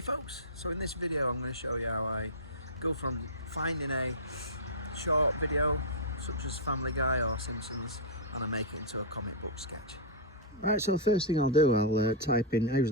Hey folks, so in this video I'm going to show you how I go from finding a short video such as Family Guy or Simpsons and I make it into a comic book sketch. Right, so the first thing I'll do, I usually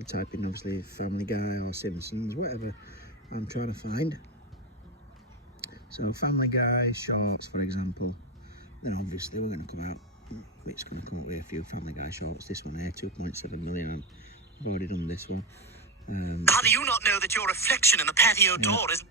type in obviously Family Guy or Simpsons, whatever I'm trying to find. So Family Guy shorts, for example, then obviously we're going to come out, it's going to come up with a few Family Guy shorts. This one here, 2.7 million, I've already done this one. How do you not know that your reflection in the patio door is...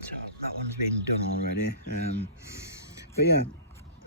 So that one's been done already. But yeah,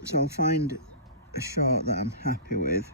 so I'll find a short that I'm happy with.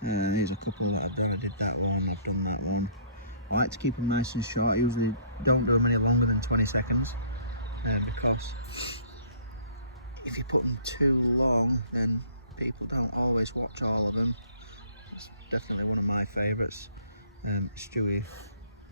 Here's a couple that I've done. I did that one, I've done that one. I like to keep them nice and short. I usually don't do them any longer than 20 seconds. Because if you put them too long, then people don't always watch all of them. It's definitely one of my favourites. Stewie,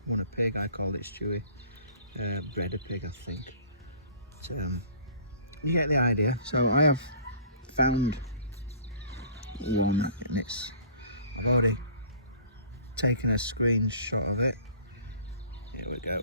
won a pig, I called it Stewie. Bred a pig, I think. But, you get the idea. So I have found one, and I've already taken a screenshot of it. Here we go.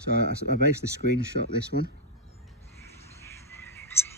So I basically screenshot this one.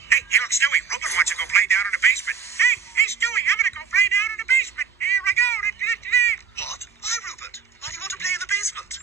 Hey, look, Stewie, Rupert wants to go play down in the basement. Hey, Stewie, I'm gonna go play down in the basement. Here I go. What? Why, Rupert? Why do you want to play in the basement?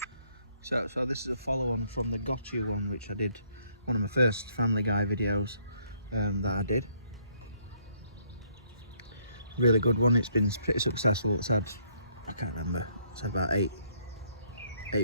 So this is a follow-on from the Got You one, which I did, one of my first Family Guy videos that I did. Really good one. It's been pretty successful. It's had, I can't remember, it's about 8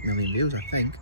million views, I think.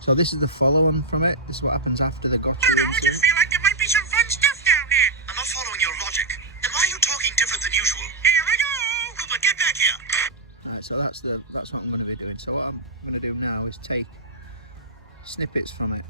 So this is the follow-on from it. This is what happens after the Got You I incident. just feel like there might be some fun stuff down here. I'm not following your logic. And why are you talking different than usual? Here I go! Rupert, get back here! Right, so that's what I'm going to be doing. So what I'm going to do now is take snippets from it.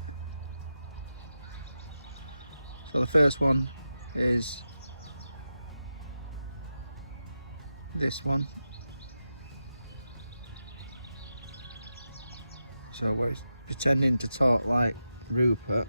So the first one is this one. So we're pretending to talk like Rupert.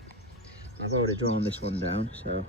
I've already drawn this one down, so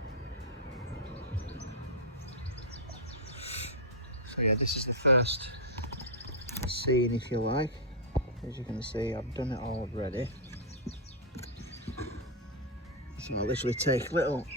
yeah, this is the first scene, if you like. As you can see, I've done it already. So I'll literally take little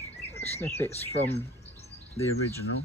snippets from the original.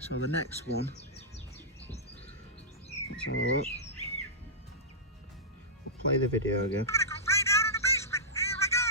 So the next one, let's have a look. We'll play the video again. I'm gonna go play down in the basement. Here I go.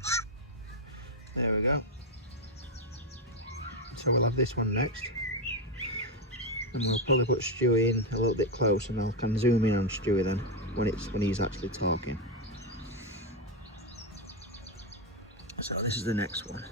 What? There we go. So we'll have this one next. And we'll probably put Stewie in a little bit closer, and I can zoom in on Stewie then when he's actually talking. So this is the next one.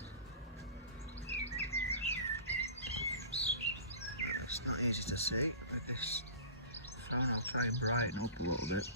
It's not easy to see with this phone. I'll try and brighten up a little bit.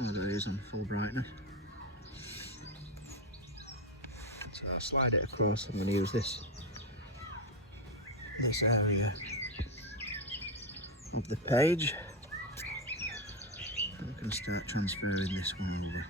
Oh, there it is on full brightness. So I'll slide it across. I'm going to use this area of the page. I'm going to start transferring this one over.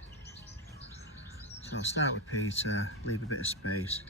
So I'll start with Peter, leave a bit of space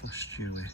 for Stewie.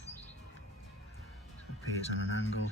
So Peter's on an angle.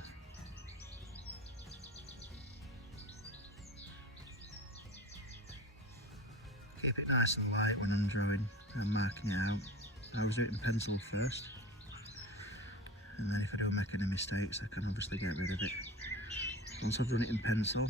Keep it nice and light when I'm drawing and marking it out. I always do it in pencil first. And then if I do make any mistakes, I can obviously get rid of it. Once I've done it in pencil,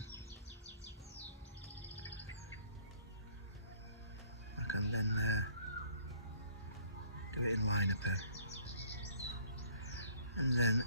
I can then do it in liner pen. And then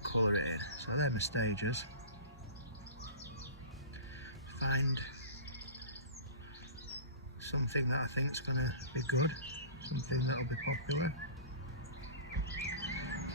colour it in. So they're my stages. Find something that I think is going to be good, something that will be popular.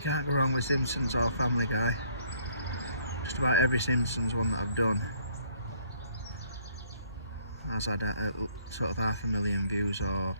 Can't go wrong with Simpsons or Family Guy. Just about every Simpsons one that I've done has had sort of 500,000 views, or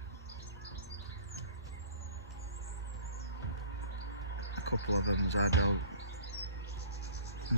a couple of them's had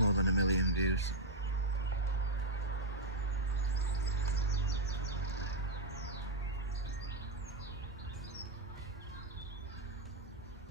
more than 1 million views.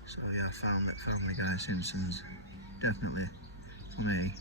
So yeah, I found that Family Guy, Simpsons, definitely, for me,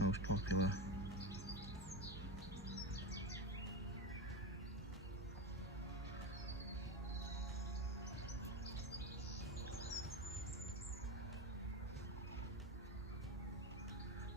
most popular.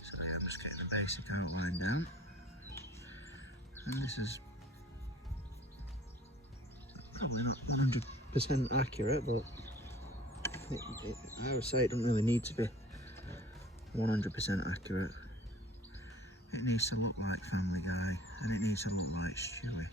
So yeah, I'm just getting the basic outline down. And this is probably not 100% accurate, but I would say it doesn't really need to be 100% accurate. It needs to look like Family Guy, and it needs to look like Stewie.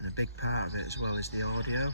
And a big part of it as well is the audio.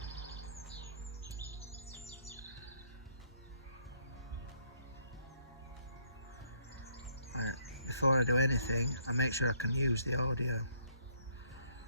Before I do anything, I make sure I can use the audio.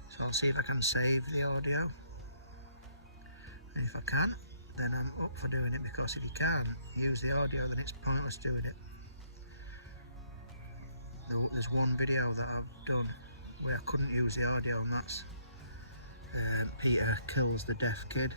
So I'll see if I can save the audio. And if I can, then I'm up for doing it, because if you can't use the audio, then it's pointless doing it. There's one video that I've done where I couldn't use the audio, and that's Peter kills the deaf kid.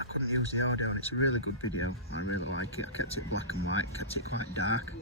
I couldn't use the audio, and it's a really good video. I really like it. I kept it black and white, kept it quite dark.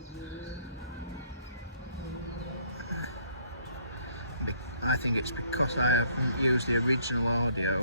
I think it's because I haven't used the original audio.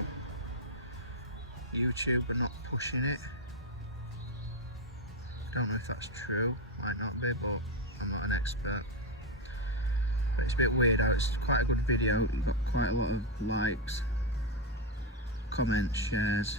YouTube are not pushing it. I don't know if that's true, might not be, but I'm not an expert. But it's a bit weird how it's quite a good video. You've got quite a lot of likes, comments, shares.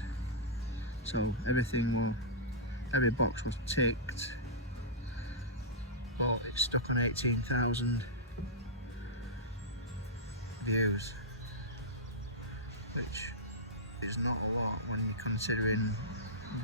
So every box was ticked, but it's stuck on 18,000 views, which is not a lot when you're considering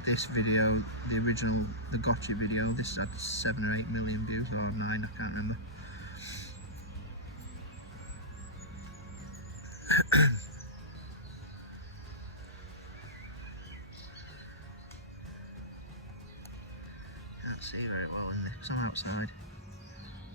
this video, the original, the gotcha video, this had 7 or 8 million views, or 9, I can't remember. Can't see very well in this, because I'm outside.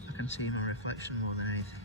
I can see my reflection more than anything.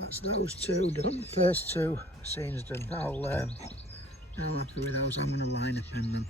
That's those two done. First two scenes done. I'm happy with those. I'm going to liner pen them.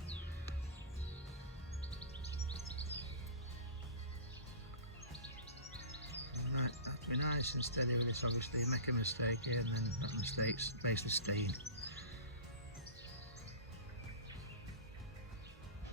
That'd be nice instead of this. Obviously, you make a mistake here, and then that mistake's basically staying.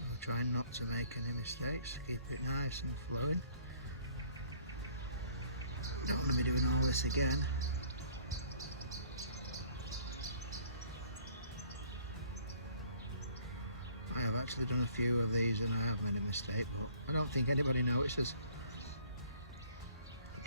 I'm trying not to make any mistakes. Keep it nice and flowing. Don't want to be doing all this again. I have actually done a few of these and I have made a mistake, but I don't think anybody notices.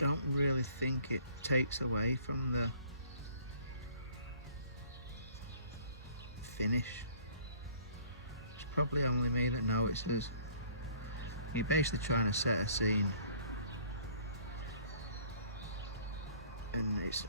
I don't really think it takes away from the finish. It's probably only me that notices. You're basically trying to set a scene.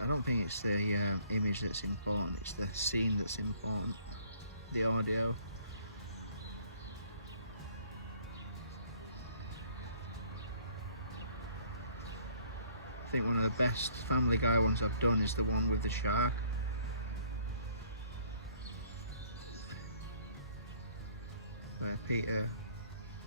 I don't think it's the image that's important, it's the scene that's important, the audio. I think one of the best Family Guy ones I've done is the one with the shark. Where Peter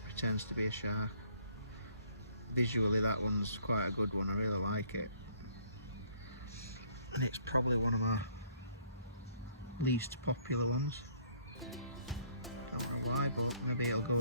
pretends to be a shark. Visually that one's quite a good one, I really like it. And it's probably one of my least popular ones. Don't know why, but maybe it'll do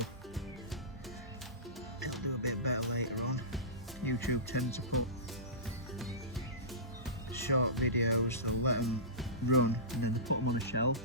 a bit better later on. YouTube tends to put short videos, they'll let them run and then put them on a shelf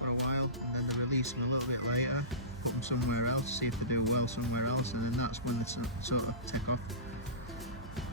for a while, and then they release them a little bit later, put them somewhere else, see if they do well somewhere else, and then that's when they sort of take off.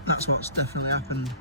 That's what's definitely happened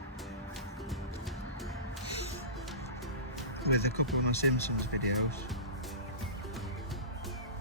with a couple of my Simpsons videos.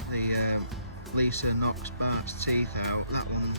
The Lisa knocks Bart's teeth out, that one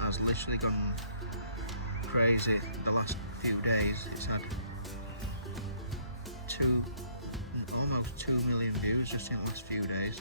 has literally gone crazy the last few days. It's had almost 2 million was just in the last few days.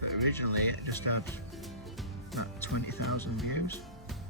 But originally it just had about 20,000 views,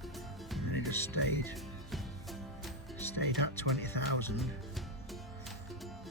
and then it just stayed at 20,000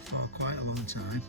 for quite a long time.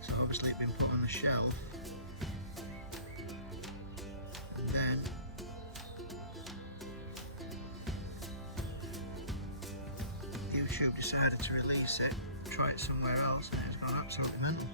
So obviously it's been put on the shelf, and then YouTube decided to release it, try it somewhere else, and it's gone absolutely mental.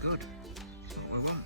Good. That's what we want.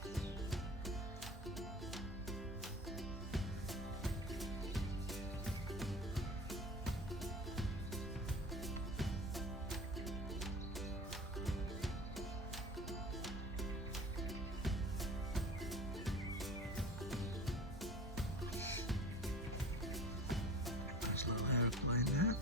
Nice little aeroplane there.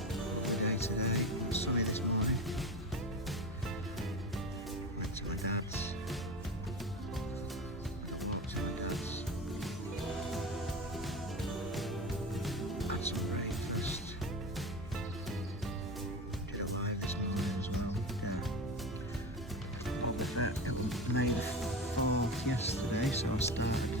May the 4th yesterday, so I started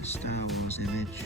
the Star Wars image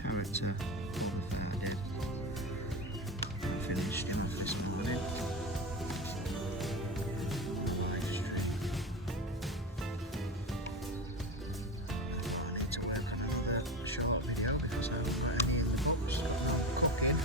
character Boba Fett I did. I finished him off this morning. I need to work on another short video because I haven't got any in the books. No cooking.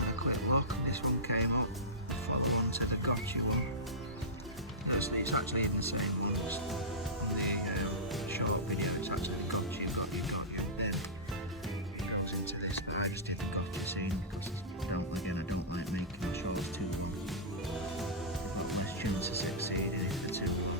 And a quick look, this one came up. Follow on to the gotcha one. It's actually in the same one as on the short video. It's actually the gotcha. And then it goes into this. But I just did the gotcha scene because I don't like making the shorts too long. I've got less chance of succeeding if they're too long.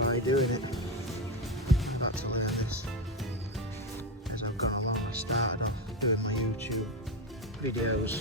By doing it. I'm about to learn this as I've gone along. I started off doing my YouTube videos,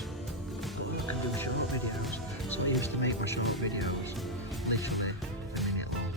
but I can do short videos. So I used to make my short videos literally a minute long.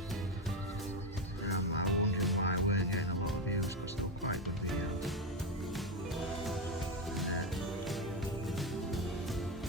I'm wondering why I weren't getting a lot of views. I'm still quite good videos.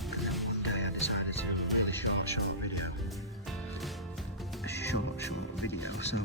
And then one day I decided to do a really short video. A short video, so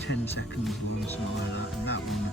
10 seconds long, something like that, and that one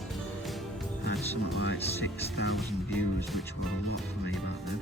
had something like 6,000 views, which was a lot for me back then.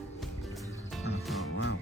And I thought, wow,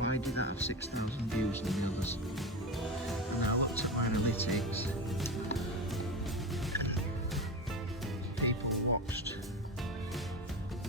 why did that have 6,000 views and the others? And I looked at my analytics. People watched a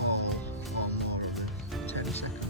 lot more of them, 10 seconds.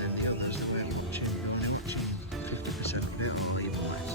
And the others that weren't watching, they were watching 50% of it or even less.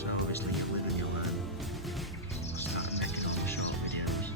So obviously you live and you learn. I started making all the short videos.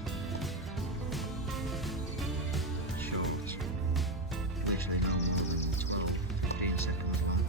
Shorts. Usually no more than 12, 15 seconds long.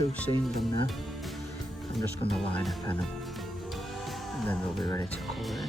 2 scenes done now. I'm just going to line a pen up and then they'll be ready to colour in.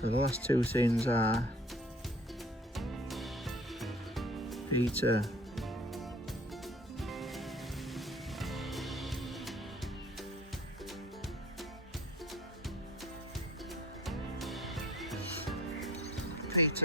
So the last 2 scenes are Peter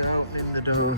opening the door,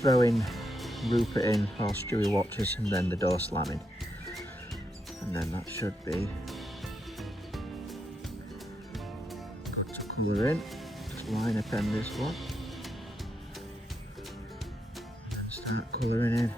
throwing Rupert in while Stewie watches, and then the door slamming. And then that should be good to colour in. Just line a pen this one. And then start colouring in.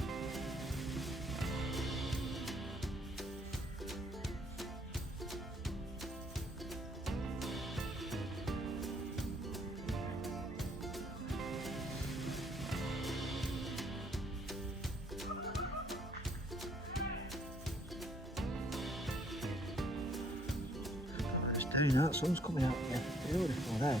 Doing that, sun's coming out again. Beautiful there.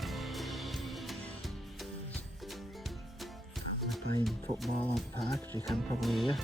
They're playing football on the park, as you can probably hear.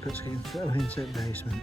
Rupert's getting thrown into the basement.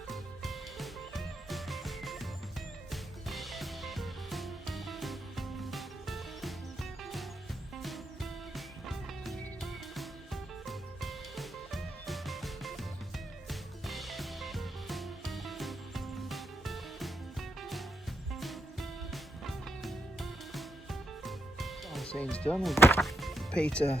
Scene's done. We've got Peter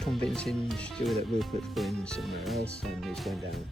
convincing Stuart that Rupert's going somewhere else and he's going down.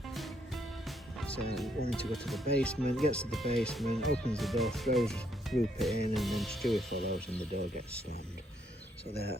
So wanting to go to the basement, gets to the basement, opens the door, throws group it in, and then Stewie follows and the door gets slammed. So there,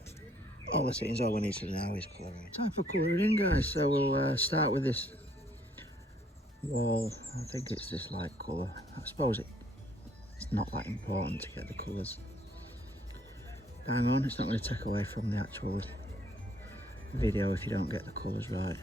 all the settings, all we need to do now is colouring. Time for colouring in, guys. So we'll start with this wall. I think it's this light colour. I suppose it's not that important to get the colours bang on. It's not going to take away from the actual video if you don't get the colours right.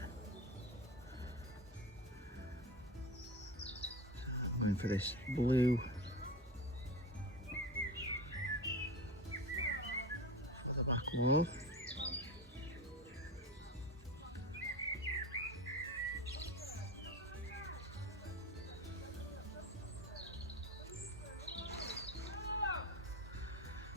Going for this blue for the back wall.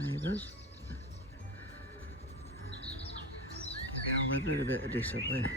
Neighbours. Give it a little bit of discipline.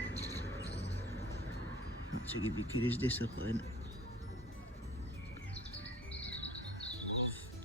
Not to give your kiddies discipline.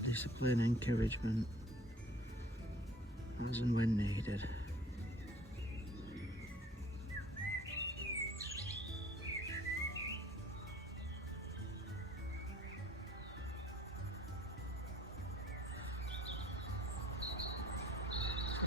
Discipline, encouragement, as and when needed.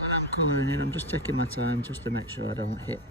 When I'm colouring in, I'm just taking my time just to make sure I don't hit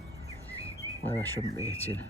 where I shouldn't be hitting.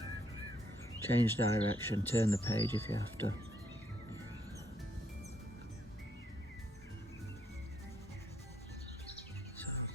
Change direction, turn the page if you have to.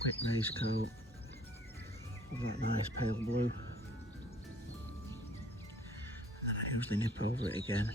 Quick base coat of that nice pale blue, and then I usually nip over it again.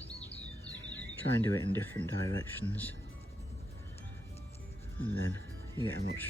Try and do it in different directions, and then you get a much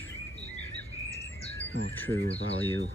more true value.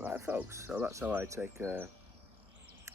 Right folks, so that's how I take a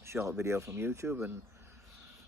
short video from YouTube and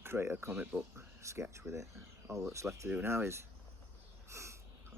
create a comic book sketch with it. All that's left to do now is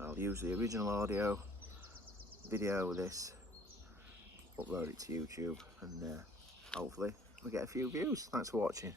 I'll use the original audio, video with this, upload it to YouTube, and hopefully we get a few views. Thanks for watching.